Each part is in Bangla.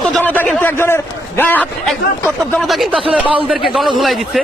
উত্তপ্ত জনতা কিন্তু একজনের গায়ে হাত, একজন উত্তপ্ত জনতা কিন্তু আসলে বাউলদেরকে গণধুলাই দিচ্ছে।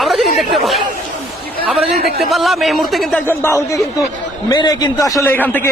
আমরা যদি দেখতে পারলাম এই মুহূর্তে কিন্তু একজন বাউলকে কিন্তু মেরে কিন্তু আসলে এখান থেকে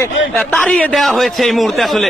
তাড়িয়ে দেওয়া হয়েছে এই মুহূর্তে। আসলে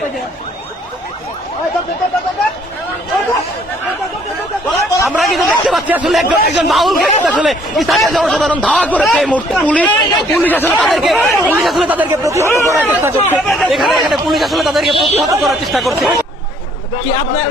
আমরা কিন্তু দেখতে পাচ্ছি আসলে একজন বাউলকে কিন্তু আসলে স্থানীয় জনসাধারণ ধাওয়া করেছে এই মুহূর্তে। পুলিশ আসলে তাদেরকে প্রতিহত করার চেষ্টা করছে। এখানে পুলিশ আসলে তাদেরকে প্রতিহত করার চেষ্টা করছে। কি আপনার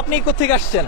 আপনি কোথেকে আসছেন?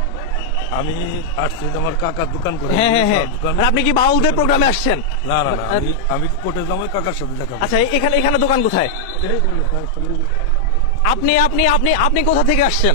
আমি আসছি আমার কাকার দোকান করে। হ্যাঁ। আপনি কি বাউলদের প্রোগ্রামে আসছেন? না, আমি কোর্টে যাবো কাকার সাথে দেখা। আচ্ছা, এখানে দোকান কোথায়? আপনি কোথা থেকে আসছেন?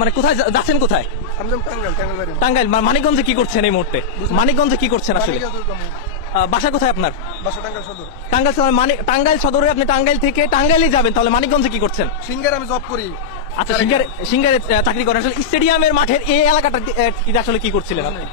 মানে কোথায় যাচ্ছেন? কোথায়? টাঙ্গাইল। মানিকগঞ্জে কি করছেন এই মুহূর্তে? মানিকগঞ্জে কি করছেন আসলে? বাসা কোথায় আপনার? টাঙ্গাইল সদরে। আপনি টাঙ্গাইল থেকে টাঙ্গাইলে যাবেন, তাহলে মানিকগঞ্জে কি করছেন? সিঙ্গার আমি জব করি। আচ্ছা, সিঙ্গারে চাকরি করেন। আসলে স্টেডিয়ামের মাঠের এই এলাকাটা আসলে কি করছিলেন আপনি?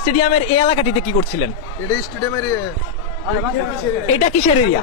স্টেডিয়ামের এই এলাকাটিতে কি করছিলেন? এটা স্টেডিয়ামের এটা কিসের এরিয়া?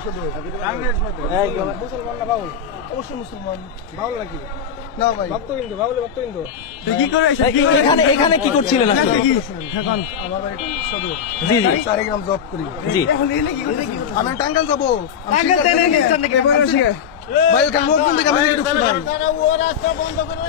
অবশ্যই মুসলমান। বাউল নাকি? না ভাই, ভক্ত কিন্তু কি করে এখানে কি করছিলেন আসলে? আমার বাড়ি সদর। জি। সারেগ্রাম জব করি। জি। আমি টাঙ্গাইল যাবো। ভাই ওখানে লোকজন দেখে আমি ঢুকছি ভাই।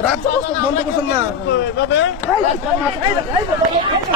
রাস্তা বন্ধ করছেন না।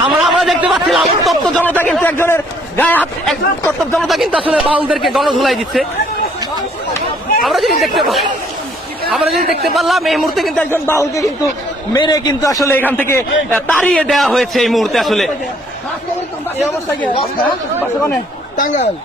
আমরা দেখতে পাচ্ছিলাম উত্তপ্ত জনতা কিন্তু একজনের গায়ে হাত, একজন উত্তপ্ত জনতা কিন্তু আসলে বাউলদেরকে গণধুলাই দিচ্ছে। আমরা যদি দেখতে পারলাম এই মুহূর্তে কিন্তু একজন বাউলকে কিন্তু মেরে কিন্তু আসলে এখান থেকে তাড়িয়ে দেওয়া হয়েছে এই মুহূর্তে। আসলে এই অবস্থা কি? টাঙ্গাইল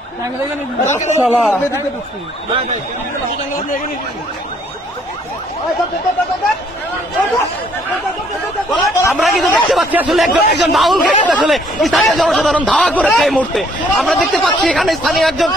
আমরা কিন্তু দেখতে পাচ্ছি আসলে একজন বাউলকে কিন্তু আসলে স্থানীয় জনসাধারণ ধাওয়া করেছে এই মুহূর্তে। আমরা দেখতে পাচ্ছি এখানে স্থানীয় একজন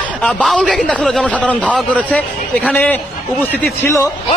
বাউলকে কিন্তু আসলে জনসাধারণ ধাওয়া করেছে। এখানে উপস্থিতি ছিল,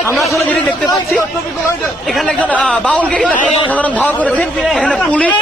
আমরা আসলে যদি দেখতে পাচ্ছি এখানে একজন বাউলকে কিন্তু আসলে জনসাধারণ ধাওয়া করেছে। এখানে পুলিশ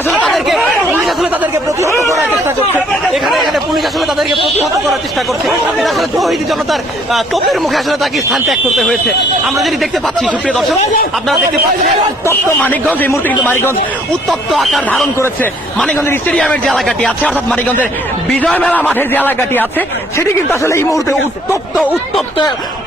আসলে তাদেরকে প্রতিহত করার চেষ্টা করছে। এখানে পুলিশ আসলে তাদেরকে প্রতিহত করার চেষ্টা করছে। আসলে তৌহিদি জনতার তোপের মুখে আসলে তাকে স্থান ত্যাগ করতে হয়েছে। আমরা যদি দেখতে পাচ্ছি, সুপ্রিয় দর্শক, আপনারা দেখতে পাচ্ছেন উত্তপ্ত মানিকগঞ্জ। এই মুহূর্তে কিন্তু মানিকগঞ্জ উত্তপ্ত আকার ধারণ করেছে। মানিকগঞ্জের স্টেডিয়ামের যে এলাকাটি আছে, অর্থাৎ মানিকগঞ্জের বিজয় মেলা মাঠের যে এলাকাটি আছে, সেটি কিন্তু আসলে এই মুহূর্তে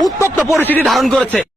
উত্তপ্ত পরিস্থিতি ধারণ করেছে।